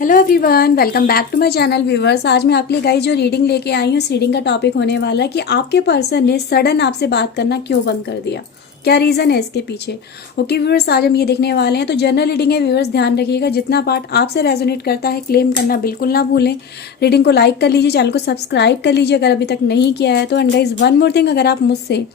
Hello everyone, welcome back to my channel viewers. आज मैं आपके लिए गाइस जो रीडिंग लेके आई हूँ, उस रीडिंग का टॉपिक होने वाला है कि आपके पर्सन ने सडन आपसे बात करना क्यों बंद कर दिया, क्या रीज़न है इसके पीछे। ओके व्यूवर्स, आज हम ये देखने वाले हैं। तो जनरल रीडिंग है व्यूवर्स, ध्यान रखिएगा। जितना पार्ट आपसे रेजोनेट करता है क्लेम करना बिल्कुल ना भूलें। रीडिंग को लाइक कर लीजिए, चैनल को सब्सक्राइब कर लीजिए अगर अभी तक नहीं किया है तो। And guys one more thing, अगर आप मुझसे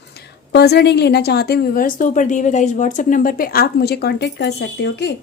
पर्सनल रीडिंग लेना चाहते हैं व्यूवर्स, तो ऊपर दिए हुए गाइज व्हाट्सएप नंबर पर आप मुझे कॉन्टेक्ट कर सकते हो। ओके,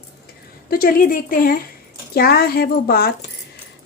तो चलिए देखते हैं क्या है वो बात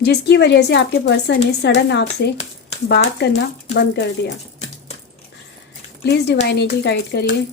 जिसकी वजह से आपके पर्सन ने सडन आपसे बात करना बंद कर दिया। प्लीज़ डिवाइन एंजल गाइड करिए,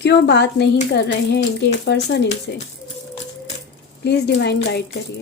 क्यों बात नहीं कर रहे हैं इनके पर्सन इनसे। प्लीज़ डिवाइन गाइड करिए,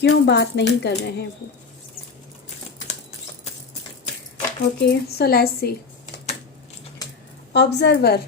क्यों बात नहीं कर रहे हैं वो। Okay, so let's see. Observer,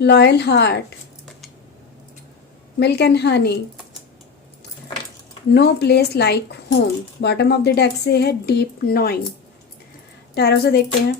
loyal heart, milk and honey, no place like home. Bottom of the deck से है डीप नोइंग। टैरो से देखते हैं।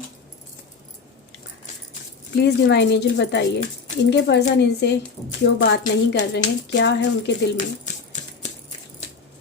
प्लीज़ डिवाइन एंजल बताइए इनके पर्सन इनसे क्यों बात नहीं कर रहे हैं, क्या है उनके दिल में,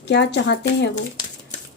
क्या चाहते हैं वो।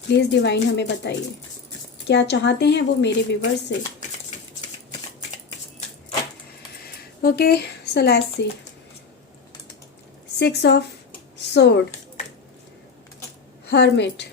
प्लीज़ डिवाइन हमें बताइए क्या चाहते हैं वो मेरे व्यूवर्स से। Okay, so let's C. 6 of sword, hermit,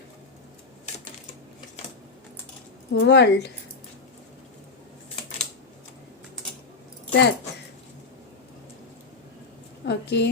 world, death. Okay,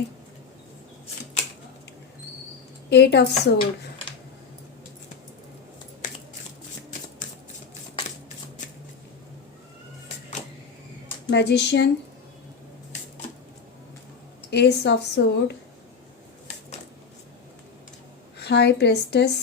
8 of sword, magician, ace of sword, high priestess,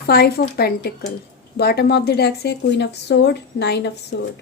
5 of pentacle। Bottom of the deck से queen of sword, 9 of sword,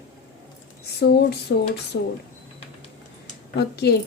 sword sword sword। Okay,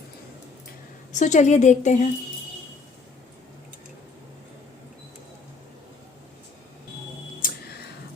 so चलिए देखते हैं।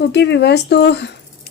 Okay viewers, तो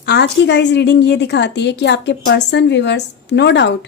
आज की guys reading ये दिखाती है कि आपके पर्सन व्यूवर्स नो डाउट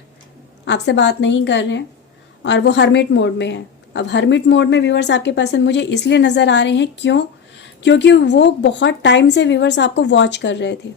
आपसे बात नहीं कर रहे हैं और वो हर्मिट मोड में है। अब हर्मिट मोड में व्यूवर्स आपके पर्सन मुझे इसलिए नज़र आ रहे हैं क्योंकि वो बहुत टाइम से व्यूवर्स आपको वॉच कर रहे थे।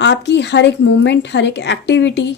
आपकी हर एक मूवमेंट, हर एक एक्टिविटी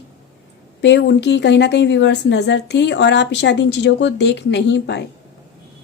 पे उनकी कहीं ना कहीं व्यूवर्स नज़र थी और आप शायद इन चीज़ों को देख नहीं पाए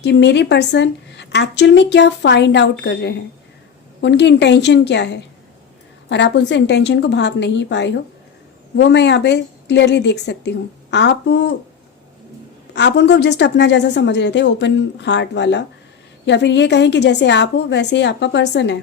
कि मेरे पर्सन एक्चुअल में क्या फाइंड आउट कर रहे हैं, उनकी इंटेंशन क्या है, और आप उनसे इंटेंशन को भाप नहीं पाए हो। वो मैं यहाँ पे क्लियरली देख सकती हूँ। आप उनको जस्ट अपना जैसा समझ रहे थे, ओपन हार्ट वाला, या फिर ये कहें कि जैसे आप हो वैसे ही आपका पर्सन है,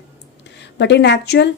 बट इन एक्चुअल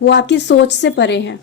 वो आपकी सोच से परे हैं।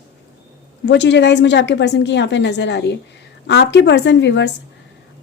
वो चीज़ें गाइज मुझे आपके पर्सन की यहाँ पे नज़र आ रही है। आपके पर्सन व्यूवर्स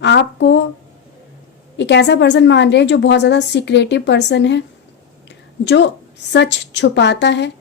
आपको एक ऐसा पर्सन मान रहे हैं जो बहुत ज़्यादा सीक्रेटिव पर्सन है, जो सच छुपाता है,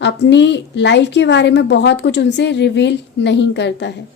अपनी लाइफ के बारे में बहुत कुछ उनसे रिवील नहीं करता है।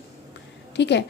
ठीक है,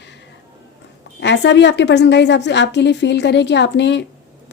ऐसा भी आपके पर्सन गाइज आपके लिए फील करे कि आपने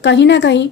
कहीं ना कहीं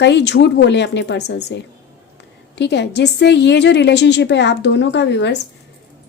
कई झूठ बोले अपने पर्सन से। ठीक है, जिससे ये जो रिलेशनशिप है आप दोनों का व्यूवर्स,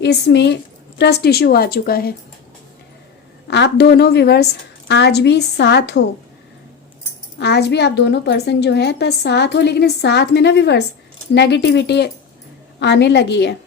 इसमें ट्रस्ट इशू आ चुका है। आप दोनों व्यूवर्स आज भी साथ हो, आज भी आप दोनों पर्सन जो है बस साथ हो, लेकिन इस साथ में ना व्यूवर्स नेगेटिविटी आने लगी है।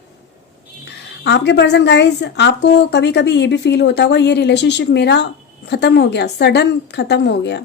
आपके पर्सन गाइज आपको कभी कभी ये भी फील होता होगा ये रिलेशनशिप मेरा ख़त्म हो गया, सडन ख़त्म हो गया,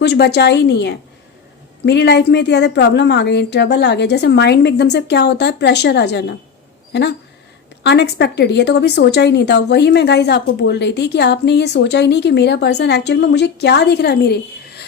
कुछ बचा ही नहीं है, मेरी लाइफ में इतनी ज़्यादा प्रॉब्लम आ गई, ट्रबल आ गया। जैसे माइंड में एकदम से क्या होता है, प्रेशर आ जाना, है ना, अनएक्सपेक्टेड, ये तो कभी सोचा ही नहीं था। वही मैं गाइज आपको बोल रही थी कि आपने ये सोचा ही नहीं कि मेरा पर्सन एक्चुअल में मुझे क्या दिख रहा है। मेरे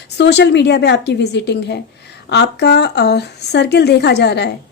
सोशल मीडिया पे आपकी विजिटिंग है, आपका सर्किल देखा जा रहा है,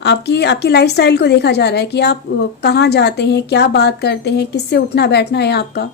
आपकी लाइफस्टाइल को देखा जा रहा है कि आप कहाँ जाते हैं, क्या बात करते हैं, किससे उठना बैठना है आपका।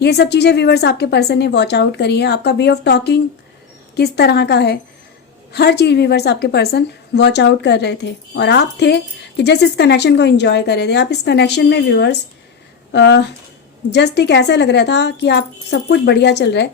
ये सब चीज़ें व्यूवर्स आपके पर्सन ने वॉच आउट करी है। आपका वे ऑफ टॉकिंग किस तरह का है, हर चीज़ व्यूवर्स आपके पर्सन वॉच आउट कर रहे थे। और आप थे कि जस्ट इस कनेक्शन को एंजॉय कर रहे थे। आप इस कनेक्शन में व्यूवर्स जस्ट एक ऐसा लग रहा था कि आप सब कुछ बढ़िया चल रहा है,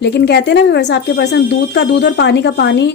लेकिन कहते हैं ना व्यूवर्स आपके पर्सन दूध का दूध और पानी का पानी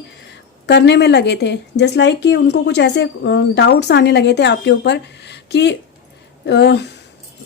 करने में लगे थे। जस्ट लाइक कि उनको कुछ ऐसे डाउट्स आने लगे थे आपके ऊपर कि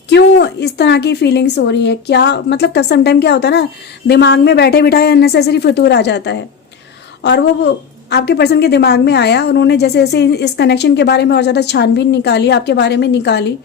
क्यों इस तरह की फीलिंग्स हो रही है, क्या मतलब समटाइम क्या होता है ना, दिमाग में बैठे बिठाए अननेसेसरी फितूर आ जाता है, और वो आपके पर्सन के दिमाग में आया, उन्होंने जैसे जैसे इस कनेक्शन के बारे में और ज़्यादा छानबीन निकाली, आपके बारे में निकाली,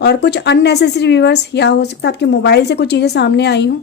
और कुछ अननेसेसरी व्यूअर्स, या हो सकता है आपके मोबाइल से कुछ चीज़ें सामने आई हों,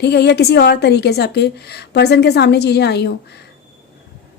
ठीक है, या किसी और तरीके से आपके पर्सन के सामने चीज़ें आई हों,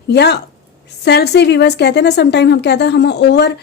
या सेल्फ से व्यूअर्स कहते हैं ना, समटाइम हम कहते हैं हम ओवर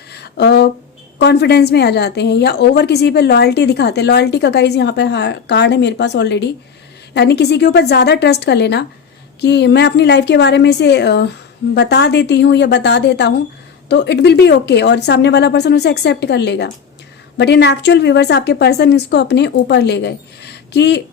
कॉन्फिडेंस में आ जाते हैं, या ओवर किसी पे लॉयल्टी दिखाते हैं। लॉयल्टी का गाइज यहाँ पे कार्ड है मेरे पास ऑलरेडी, यानी किसी के ऊपर ज़्यादा ट्रस्ट कर लेना कि मैं अपनी लाइफ के बारे में से बता देती हूँ या बता देता हूँ तो इट विल बी ओके, और सामने वाला पर्सन उसे एक्सेप्ट कर लेगा। बट इन एक्चुअल व्यूअर्स आपके पर्सन इसको अपने ऊपर ले गए कि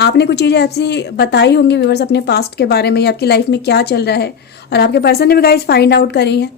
आपने कुछ चीज़ें ऐसी बताई होंगी व्यूअर्स अपने पास्ट के बारे में, या आपकी लाइफ में क्या चल रहा है, और आपके पर्सन ने भी गाइज फाइंड आउट करी है,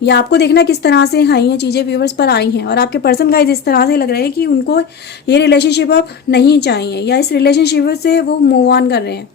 या आपको देखना किस तरह से आई हैं चीज़ें व्यूअर्स पर आई हैं, और आपके पर्सन गाइज इस तरह से लग रहे हैं कि उनको ये रिलेशनशिप अब नहीं चाहिए, या इस रिलेशनशिप से वो मूव ऑन कर रहे हैं।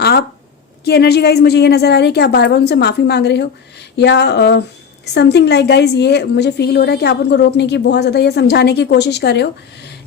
आपकी एनर्जी गाइज मुझे ये नज़र आ रही है कि आप बार बार उनसे माफ़ी मांग रहे हो, या समथिंग लाइक गाइज ये मुझे फील हो रहा है कि आप उनको रोकने की बहुत ज़्यादा या समझाने की कोशिश कर रहे हो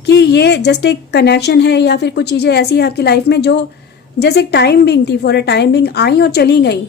कि ये जस्ट एक कनेक्शन है, या फिर कुछ चीज़ें ऐसी हैं आपकी लाइफ में जो जैसे एक टाइम बिंग थी, फॉर अ टाइम बिंग आई और चली गई,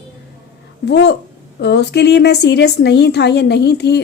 वो उसके लिए मैं सीरियस नहीं था या नहीं थी,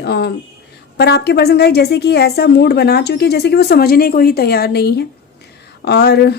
पर आपके पर्सन गाइज जैसे कि ऐसा मूड बना चुके जैसे कि वो समझने को ही तैयार नहीं है, और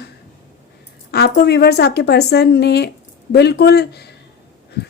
आपको व्यूअर्स आपके पर्सन ने बिल्कुल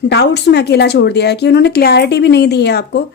डाउट्स में अकेला छोड़ दिया है, कि उन्होंने क्लैरिटी भी नहीं दी है आपको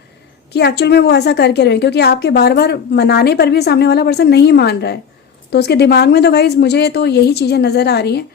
कि एक्चुअल में वो ऐसा करके रहे, क्योंकि आपके बार बार मनाने पर भी सामने वाला पर्सन नहीं मान रहा है, तो उसके दिमाग में तो गाइज मुझे तो यही चीज़ें नज़र आ रही हैं,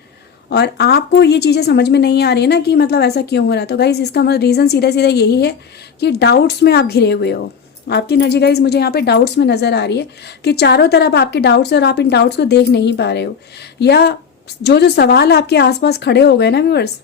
और आपको ये चीज़ें समझ में नहीं आ रही है ना कि मतलब ऐसा क्यों हो रहा है। तो गाइज इसका रीज़न सीधा सीधा यही है कि डाउट्स में आप घिरे हुए हो। आपकी एनर्जी गाइज मुझे यहाँ पे डाउट्स में नज़र आ रही है कि चारों तरफ आपके डाउट्स, और आप इन डाउट्स को देख नहीं पा रहे हो, या जो जो सवाल आपके आसपास खड़े हो गए ना व्यूअर्स,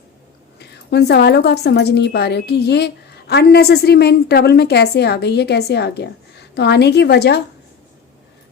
उन सवालों को आप समझ नहीं पा रहे हो कि ये अननेसेसरी मैं इन ट्रबल में कैसे आ गई, ये कैसे आ गया। तो आने की वजह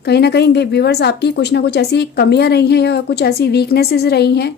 कहीं ना कहीं व्यूअर्स आपकी कुछ ना कुछ ऐसी कमियां रही हैं, या कुछ ऐसी वीकनेसेस रही हैं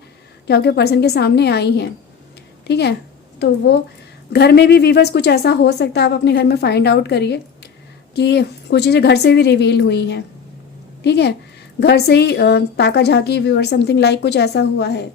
जो आपके पर्सन के सामने आई हैं, ठीक है। तो वो घर में भी व्यूअर्स कुछ ऐसा हो सकता है, आप अपने घर में फाइंड आउट करिए कि कुछ चीज़ें घर से भी रिवील हुई हैं, ठीक है, घर से ही ताका झाकी व्यूअर्स, समथिंग लाइक कुछ ऐसा हुआ है,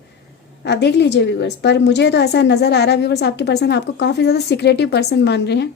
आप देख लीजिए व्यूअर्स। पर मुझे तो ऐसा नज़र आ रहा है व्यूअर्स आपके पर्सन आपको काफ़ी ज़्यादा सीक्रेटिव पर्सन मान रहे हैं,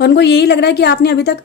और उनको यही लग रहा है कि आपने अभी तक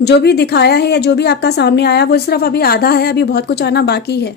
जो भी दिखाया है या जो भी आपका सामने आया वो सिर्फ अभी आधा है, अभी बहुत कुछ आना बाकी है।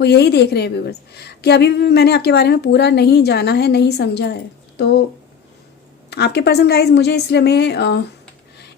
वो यही देख रहे हैं व्यूअर्स कि अभी भी मैंने आपके बारे में पूरा नहीं जाना है, नहीं समझा है। तो आपके पर्सन गाइज मुझे इसलिए में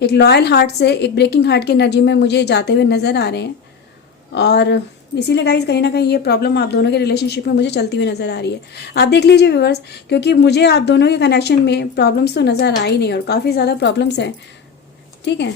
एक लॉयल हार्ट से एक ब्रेकिंग हार्ट की एनर्जी में मुझे जाते हुए नज़र आ रहे हैं, और इसीलिए गाइज कहीं ना कहीं ये प्रॉब्लम आप दोनों के रिलेशनशिप में मुझे चलती हुई नज़र आ रही है। आप देख लीजिए व्यूअर्स, क्योंकि मुझे आप दोनों के कनेक्शन में प्रॉब्लम्स तो नज़र आ ही नहीं, और काफ़ी ज़्यादा प्रॉब्लम्स हैं, ठीक है।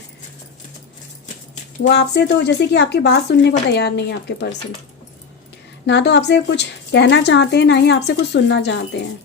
वो आपसे तो जैसे कि आपकी बात सुनने को तैयार नहीं है आपके पर्सन, ना तो आपसे कुछ कहना चाहते हैं, ना ही आपसे कुछ सुनना चाहते हैं,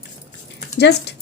जस्ट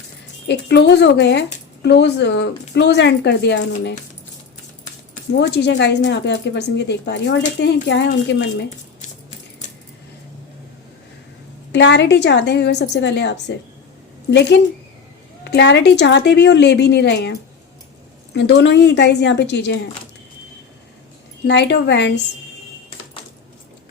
एक क्लोज हो गए हैं, क्लोज एंड कर दिया उन्होंने। वो चीज़ें गाइज मैं यहाँ पे आपके पर्सन की देख पा रही हूँ, और देखते हैं क्या है उनके मन में। क्लैरिटी चाहते हैं व्यूअर सबसे पहले आपसे, लेकिन क्लैरिटी चाहते भी और ले भी नहीं रहे हैं, दोनों ही गाइज यहाँ पे चीज़ें हैं। Night of wands,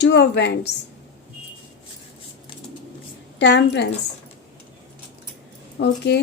two of wands, temperance, okay,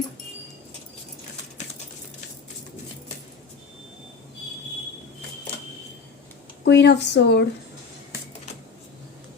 queen of sword,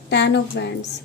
ten of wands.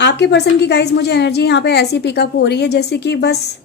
आपके पर्सन की गाइज मुझे एनर्जी यहाँ पे ऐसी पिकअप हो रही है जैसे कि बस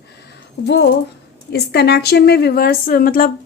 वो इस कनेक्शन में व्यूअर्स, मतलब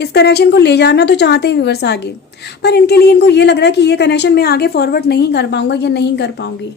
इस कनेक्शन को ले जाना तो चाहते हैं व्यूअर्स आगे, पर इनके लिए इनको ये लग रहा है कि ये कनेक्शन मैं आगे फॉरवर्ड नहीं कर पाऊंगा या नहीं कर पाऊंगी।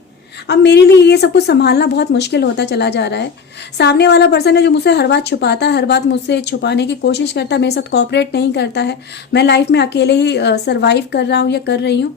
अब मेरे लिए ये सब कुछ संभालना बहुत मुश्किल होता चला जा रहा है। सामने वाला पर्सन है जो मुझसे हर बात छुपाता है, हर बात मुझसे छुपाने की कोशिश करता है, मेरे साथ कोऑपरेट नहीं करता है, मैं लाइफ में अकेले ही सर्वाइव कर रहा हूँ या कर रही हूँ,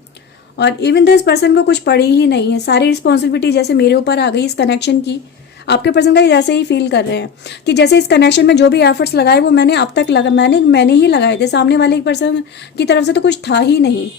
और इवन तो इस पर्सन को कुछ पड़ी ही नहीं है, सारी रिस्पॉन्सिबिलिटी जैसे मेरे ऊपर आ गई इस कनेक्शन की। आपके पर्सन का जैसे ही फील कर रहे हैं कि जैसे इस कनेक्शन में जो भी एफर्ट्स लगाए वो मैंने अब तक मैंने ही लगाए थे, सामने वाले पर्सन की तरफ से तो कुछ था ही नहीं,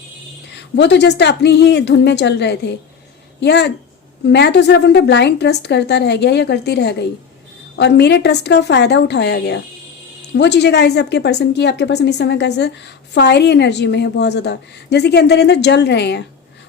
वो तो जस्ट अपनी ही धुन में चल रहे थे, या मैं तो सिर्फ उन पर ब्लाइंड ट्रस्ट करता रह गया या करती रह गई, और मेरे ट्रस्ट का फ़ायदा उठाया गया। वो चीज़ें गाइस आपके पर्सन की, आपके पर्सन इस समय कैसे फायरी एनर्जी में है बहुत ज़्यादा, जैसे कि अंदर अंदर जल रहे हैं।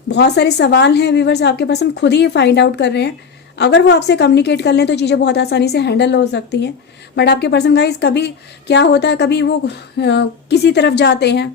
बहुत सारे सवाल हैं व्यूवर्स, आपके पर्सन खुद ही फाइंड आउट कर रहे हैं। अगर वो आपसे कम्युनिकेट कर लें तो चीज़ें बहुत आसानी से हैंडल हो सकती हैं। बट आपके पर्सन गाइस कभी क्या होता है, कभी वो किसी तरफ जाते हैं,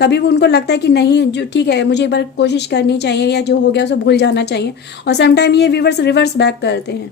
कभी वो उनको लगता है कि नहीं जो ठीक है मुझे एक बार कोशिश करनी चाहिए या जो हो गया उसे भूल जाना चाहिए, और समटाइम ये व्यूवर्स रिवर्स बैक करते हैं।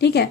ठीक है,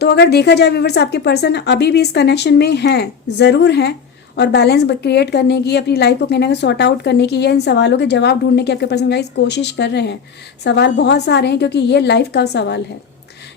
तो अगर देखा जाए व्यूवर्स आपके पर्सन अभी भी इस कनेक्शन में हैं, ज़रूर हैं, और बैलेंस क्रिएट करने की, अपनी लाइफ को कहीं ना कहीं सॉर्ट आउट करने की या इन सवालों के जवाब ढूंढने की आपके पर्सन गाइस कोशिश कर रहे हैं। सवाल बहुत सारे हैं क्योंकि ये लाइफ का सवाल है,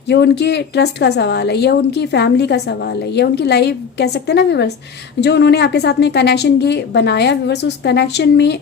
ये उनकी ट्रस्ट का सवाल है, ये उनकी फैमिली का सवाल है, ये उनकी लाइफ कह सकते हैं ना व्यूवर्स, जो उन्होंने आपके साथ में कनेक्शन की बनाया व्यूवर्स, उस कनेक्शन में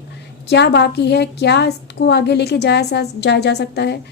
क्या बाकी है, क्या इसको आगे लेके जाया जा सकता है।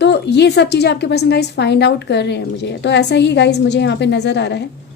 तो ये सब चीज़ें आपके पर्सन गाइस फाइंड आउट कर रहे हैं मुझे, तो ऐसा ही गाइस मुझे यहाँ पे नज़र आ रहा है।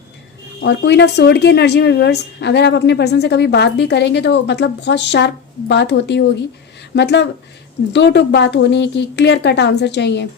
और क्वीन ऑफ सोर्ड की एनर्जी में व्यूअर्स, अगर आप अपने पर्सन से कभी बात भी करेंगे तो मतलब बहुत शार्प बात होती होगी, मतलब दो टुक बात होनी की, क्लियर कट आंसर चाहिए,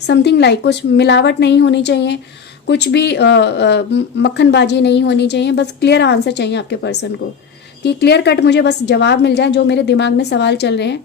समथिंग लाइक कुछ मिलावट नहीं होनी चाहिए, कुछ भी मक्खनबाजी नहीं होनी चाहिए, बस क्लियर आंसर चाहिए आपके पर्सन को कि क्लियर कट मुझे बस जवाब मिल जाए जो मेरे दिमाग में सवाल चल रहे हैं,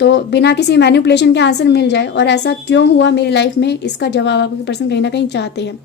तो बिना किसी मैनिपुलेशन के आंसर मिल जाए, और ऐसा क्यों हुआ मेरी लाइफ में इसका जवाब आपके पर्सन कहीं ना कहीं चाहते हैं।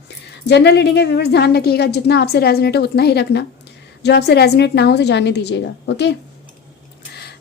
जनरल रीडिंग है व्यूअर्स, ध्यान रखिएगा जितना आपसे रेजोनेट हो उतना ही रखना, जो आपसे रेजोनेट ना हो उसे जाने दीजिएगा। ओके,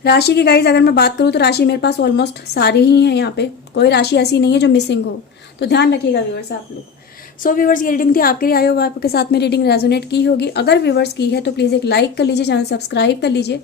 राशि की गाइज अगर मैं बात करूँ तो राशि मेरे पास ऑलमोस्ट सारी ही हैं, यहाँ पे कोई राशि ऐसी नहीं है जो मिसिंग हो, तो ध्यान रखिएगा व्यूअर्स आप लोग। सो व्यूअर्स ये रीडिंग थी आपके लिए, आई होप आपके साथ में रीडिंग रेजोनेट की होगी। अगर व्यूअर्स की है तो प्लीज़ एक लाइक कर लीजिए, चैनल सब्सक्राइब कर लीजिए।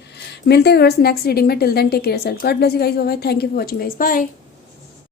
मिलते हैं व्यूअर्स नेक्स्ट रीडिंग में, till then take care self, god bless you guys, bye, thank you for watching guys, bye.